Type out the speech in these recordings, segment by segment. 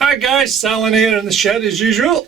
Hi guys, Alan here in the shed as usual.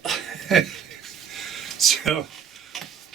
So,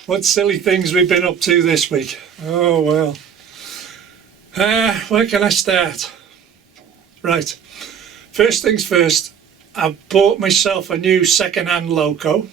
what silly things we've been up to this week? Oh well. Where can I start? Right, first things first, I've bought myself a new second-hand loco,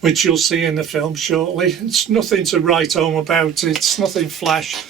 which you'll see in the film shortly. It's nothing to write home about, it's nothing flash.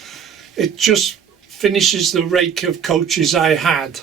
It just finishes the rake of coaches I had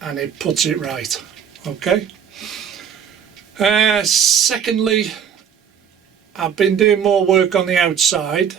and it puts it right, okay? Secondly, I've been doing more work on the outside,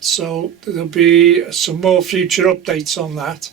so there'll be some more future updates on that,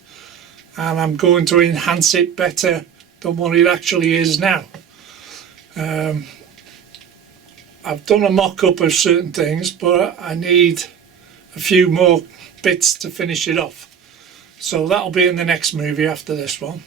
and I'm going to enhance it better than what it actually is now. I've done a mock-up of certain things, but I need a few more bits to finish it off. So that'll be in the next movie after this one.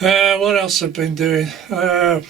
What else I've been doing? I've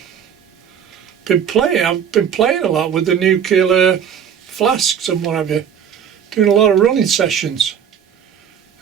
been playing a lot with the nuclear flasks and what have you. Doing a lot of running sessions.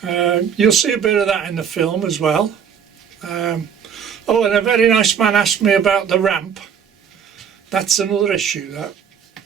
You'll see a bit of that in the film as well. And a very nice man asked me about the ramp. That's another issue. That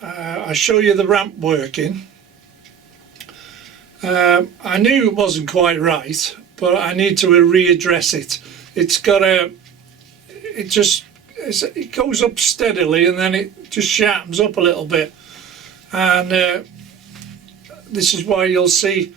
I show you the ramp working. I knew it wasn't quite right, but I need to readdress it. It goes up steadily and then it just sharpens up a little bit, and this is why you'll see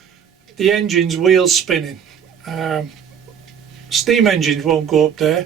the engine's wheels spinning. Steam engines won't go up there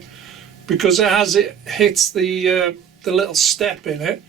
because as it hits the little step in it,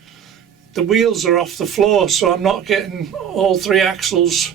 the wheels are off the floor, so I'm not getting all three axles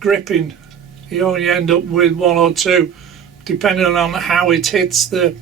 gripping. You only end up with one or two depending on how it hits the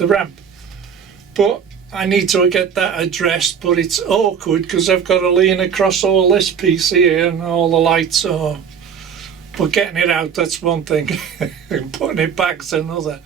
ramp. But I need to get that addressed, but it's awkward because I've got to lean across all this piece here and all the lights are. But getting it out, that's one thing. And putting it back's another.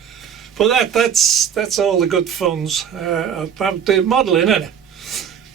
But that's all the good funds about the modelling, isn't it?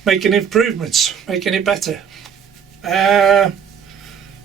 Making improvements, making it better.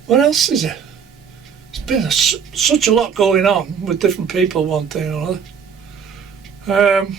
What else is it? There's been such a lot going on with different people, one thing or another.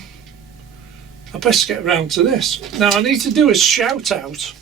I best get around to this. Now I need to do a shout out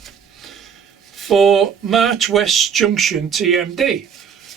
for March West Junction TMD.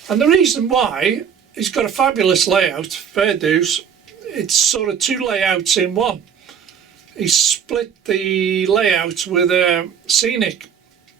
And the reason why, he's got a fabulous layout, fair dues. It's sort of two layouts in one. He split the layout with a scenic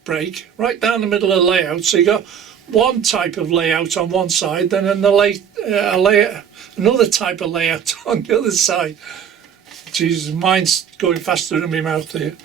break right down the middle of the layout, so you got one type of layout on one side, then another type of layout on the other side. Jesus, mine's going faster than my mouth here.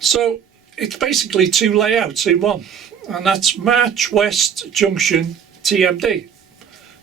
So it's basically two layouts in one, and that's March West Junction TMD,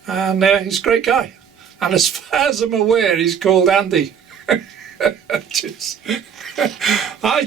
and he's a great guy, and as far as I'm aware he's called Andy. I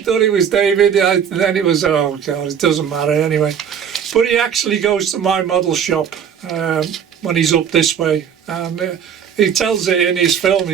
thought it was David, then it was, oh god, it doesn't matter anyway. But he actually goes to my model shop when he's up this way, and he tells it in his film.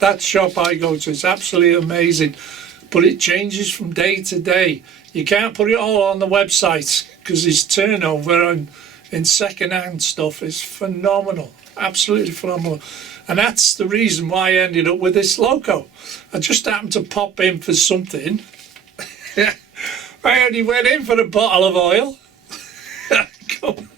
That shop I go to is absolutely amazing, but it changes from day to day. You can't put it all on the website because his turnover in second-hand stuff is phenomenal, absolutely phenomenal. And that's the reason why I ended up with this loco. I just happened to pop in for something. I only went in for a bottle of oil.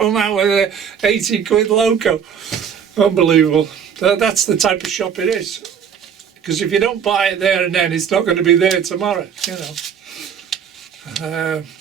come out with a 80 quid loco. Unbelievable. That's the type of shop it is. Because if you don't buy it there and then, it's not going to be there tomorrow, you know.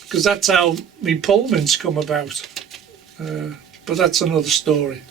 Because that's how me Pullmans come about. But that's another story.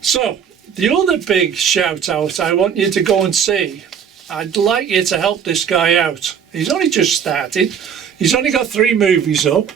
So, the other big shout out I want you to go and see. I'd like you to help this guy out. He's only just started. He's only got 3 movies up.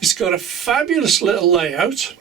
He's got a fabulous little layout.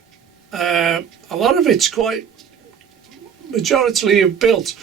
A lot of it's quite majority built.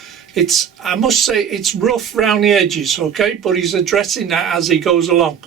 I must say it's rough round the edges, okay, but he's addressing that as he goes along.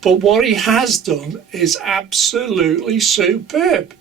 But what he has done is absolutely superb.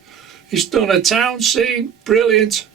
He's done a town scene, brilliant.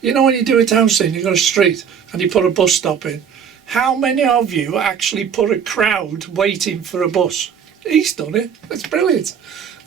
You know, when you do a town scene, you've got a street and you put a bus stop in. How many of you actually put a crowd waiting for a bus? He's done it. It's brilliant.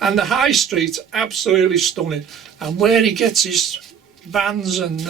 And the high street's absolutely stunning. And where he gets his vans and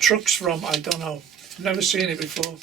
trucks from, I don't know. Never seen it before.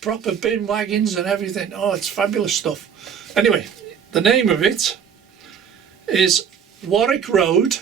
Proper bin wagons and everything. Oh, it's fabulous stuff. Anyway, the name of it is Warwick Road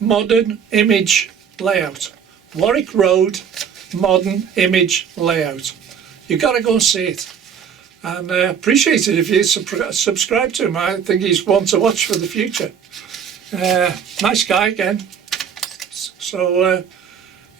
Modern Image Layout. Warwick Road Modern Image Layout. You've got to go and see it. And appreciate it if you subscribe to him. I think he's one to watch for the future. Nice guy again. So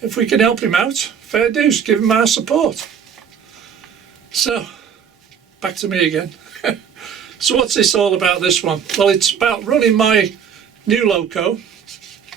if we can help him out, fair dues, give him our support. So, back to me again. So what's this all about, this one? Well, it's about running my new loco.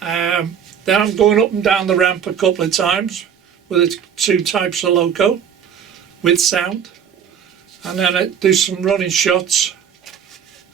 Then I'm going up and down the ramp a couple of times with the two types of loco with sound. And then I do some running shots.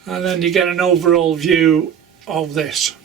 And then you get an overall view of this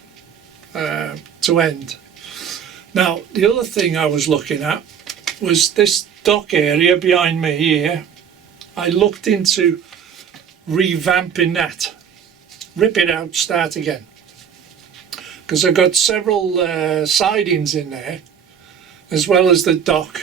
to end. Now, the other thing I was looking at was this dock area behind me here. I looked into revamping that, rip it out, start again, because I've got several sidings in there, as well as the dock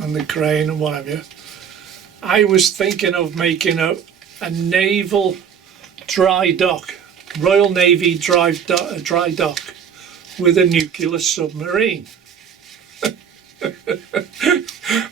and the crane and what have you. I was thinking of making a naval dry dock, Royal Navy dry dock with a nuclear submarine.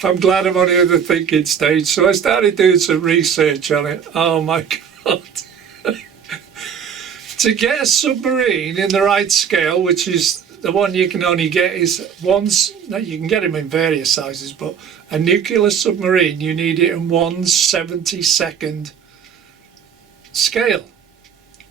I'm glad I'm only at the thinking stage, so I started doing some research on it. Oh my God. To get a submarine in the right scale, which is the one you can only get is ones, you can get them in various sizes, but a nuclear submarine, you need it in 1/72nd scale,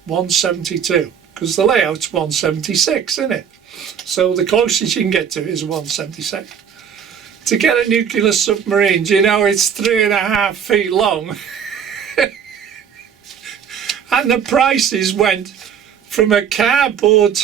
1/72, because the layout's 1/76, isn't it? So the closest you can get to it is 1/72. To get a nuclear submarine, do you know it's 3.5 feet long? And the prices went from a cardboard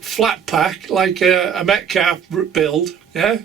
flat pack, like a Metcalf build, yeah?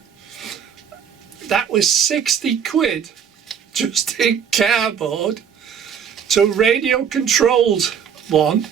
That was 60 quid just in cardboard, to a radio controlled one,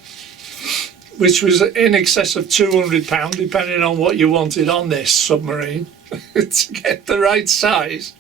which was in excess of £200, depending on what you wanted on this submarine to get the right size.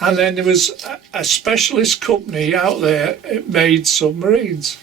And then there was a specialist company out there that made submarines.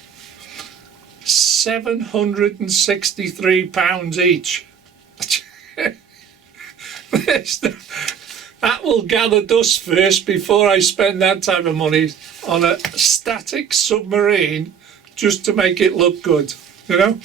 £763 each. That will gather dust first before I spend that type of money on a static submarine just to make it look good, you know?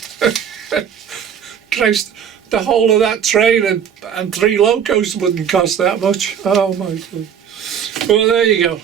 Christ, the whole of that train and 3 locos wouldn't cost that much. Oh my God. Well, there you go.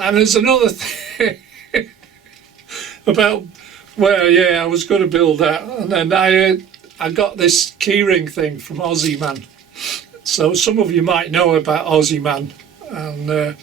And there's another thing about, well, yeah, I was going to build that, and then I got this keyring thing from Aussie Man. So some of you might know about Aussie Man, and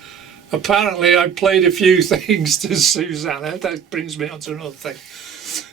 apparently I played a few things to Susanna. That brings me on to another thing.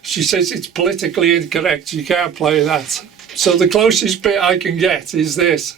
She says it's politically incorrect, you can't play that. So the closest bit I can get is this.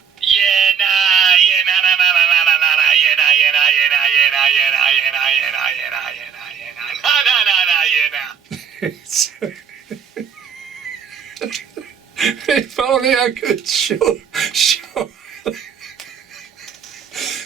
If only I could show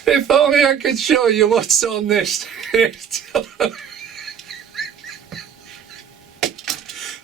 if only I could show you what's on this.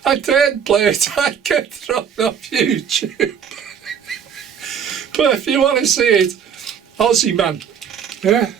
I daren't play it, I'd get thrown off YouTube. But if you want to see it, Aussie Man, yeah,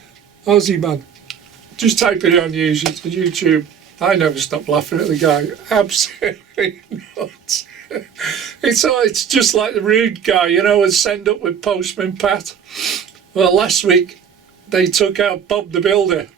Aussie Man. Just type it on YouTube. I never stop laughing at the guy. Absolutely not. It's just like the rude guy, you know, and send up with Postman Pat. Well, last week they took out Bob the Builder.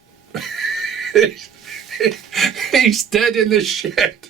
He's dead in the shed.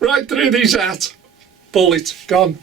Right through his hat. Bullet, gone.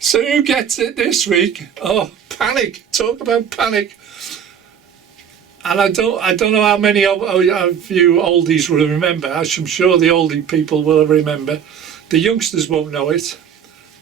So who gets it this week? Oh, panic. Talk about panic. And I don't know how many of you oldies will remember. I'm sure the oldie people will remember. The youngsters won't know it,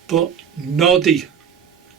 but Noddy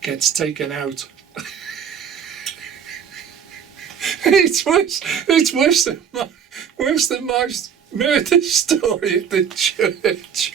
gets taken out. It's worse than my murder story at the church.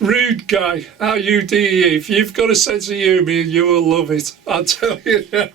Rude guy, R-U-D-E. If you've got a sense of humour, you will love it. I'll tell you now.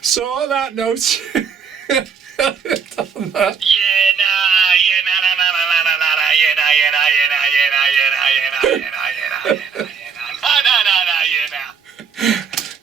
So on that note,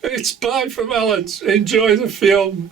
it's bye from Alan. Enjoy the film.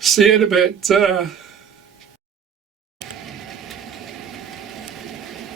See you in a bit.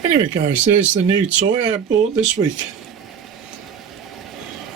Anyway guys, there's the new toy I bought this week.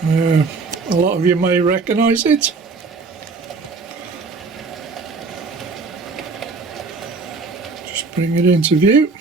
A lot of you may recognise it. Just bring it into view.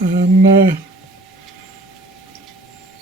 And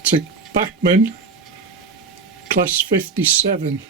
it's a Bachmann Class 57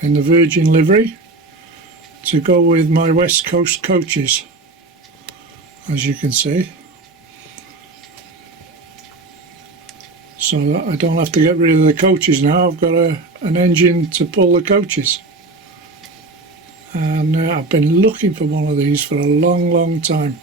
in the Virgin livery, to go with my West Coast coaches, as you can see, so that I don't have to get rid of the coaches now. I've got an engine to pull the coaches, and I've been looking for one of these for a long time.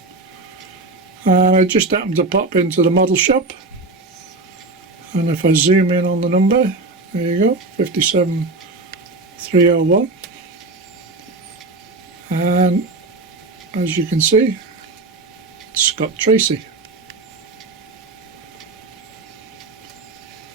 I just happened to pop into the model shop, and if I zoom in on the number, there you go, 57301. And as you can see, it's Scott Tracy,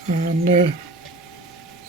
and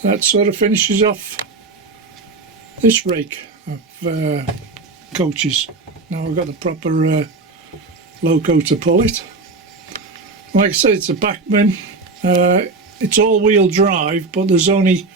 that sort of finishes off this rake of coaches. Now I've got the proper loco to pull it. Like I said, it's a Bachmann. It's all-wheel drive, but there's only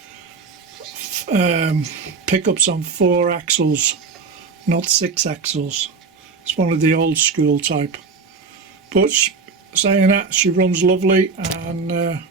pickups on 4 axles, not 6 axles. It's one of the old school type. But saying that, she runs lovely, and I'm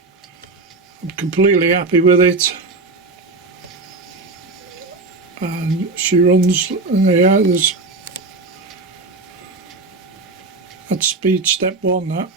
completely happy with it. And she runs, yeah, that's speed step 1, that.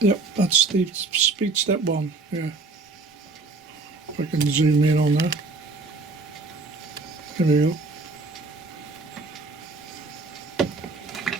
Yep, that's speed step 1, yeah. If I can zoom in on that. There we go.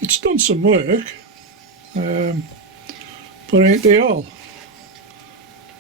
It's done some work, but ain't they all?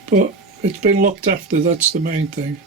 But it's been looked after, that's the main thing.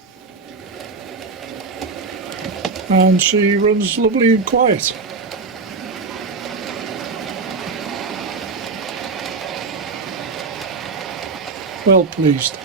And she runs lovely and quiet. Well pleased.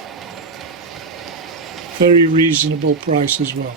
Very reasonable price as well.